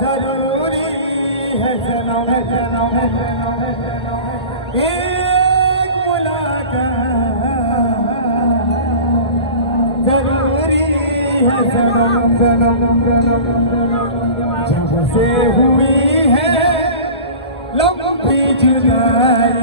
जरूरी है जन्म एक मुलाकात जरूरी है जब से हुई है लंबी जुदाई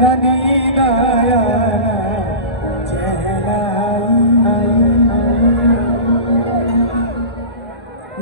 न नींद आया न चैन आई।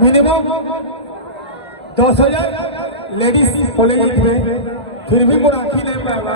मिनिमम 10,000 लेडीज कॉलेज में फिर भी मोर आखी नहीं पाएगा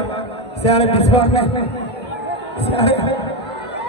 सारे विश्वास नहीं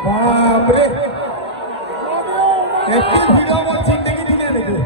बाप रे एती वीडियो मोर जिंदगी दिने लगे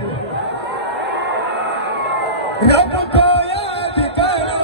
रब को याद करो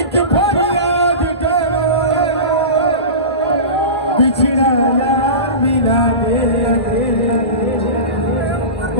एक बार याद करो बिछड़ा यार मिला दे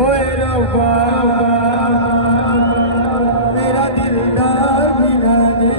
ओए रब्बा मेरा दिलदार मिला दे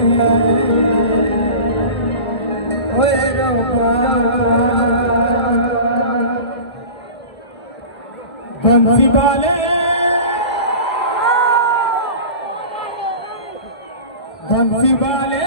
ओए रब्बा। बंसी वाले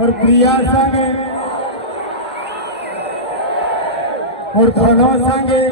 और प्रिया संगे और धनो संगे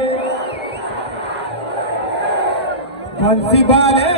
बंसी वाले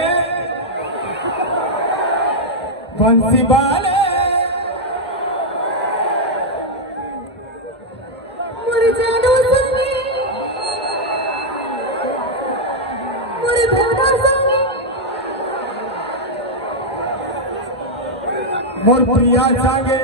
मोर प्रिया संगे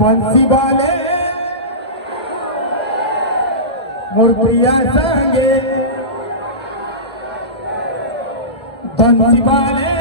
बंसी वाले मोर प्रिया संगे बंसी वाले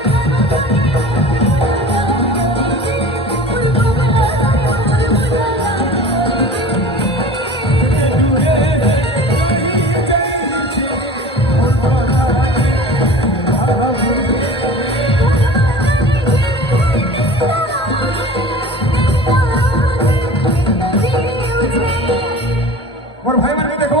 और भाई मैंने देखो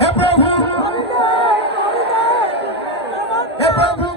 हे प्रभु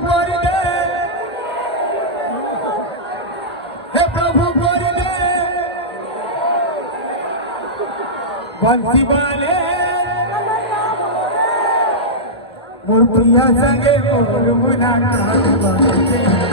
glory दे हे प्रभु glory दे बंसी वाले मोर प्रिया संगे मोर मुलाकात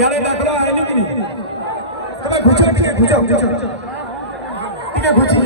यारे डाकरा है नहीं तुम्हें घुचो ठीक है घुची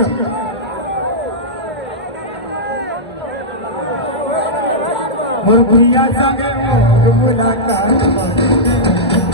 मोर प्रिया संगे मोर मुलाकात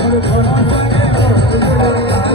मोर घोड़ा संगे मोर मुलाकात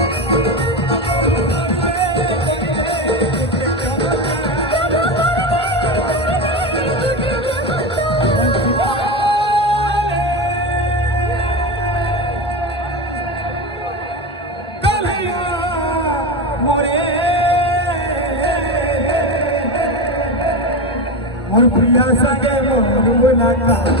मोर प्रिया संगे मोर मुलाकात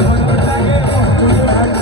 मोर भोला संगे मोर मुलाकात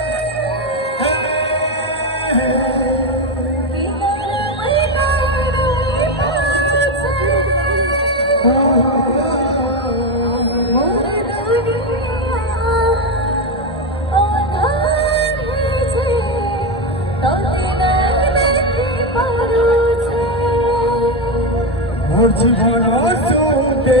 मोर जीवन सुखे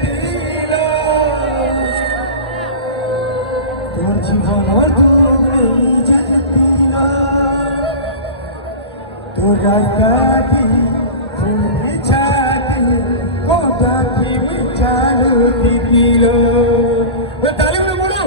दिला तोर जीवन तुमने जातीला तोरा काटी फूल बिछाती कोटा की बिछालू दिलो तालीम न बोलो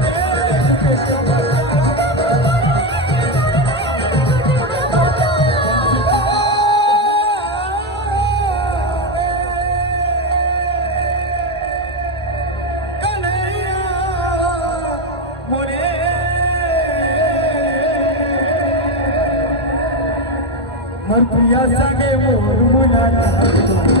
मोर प्रिया संगे मोर मुलाकात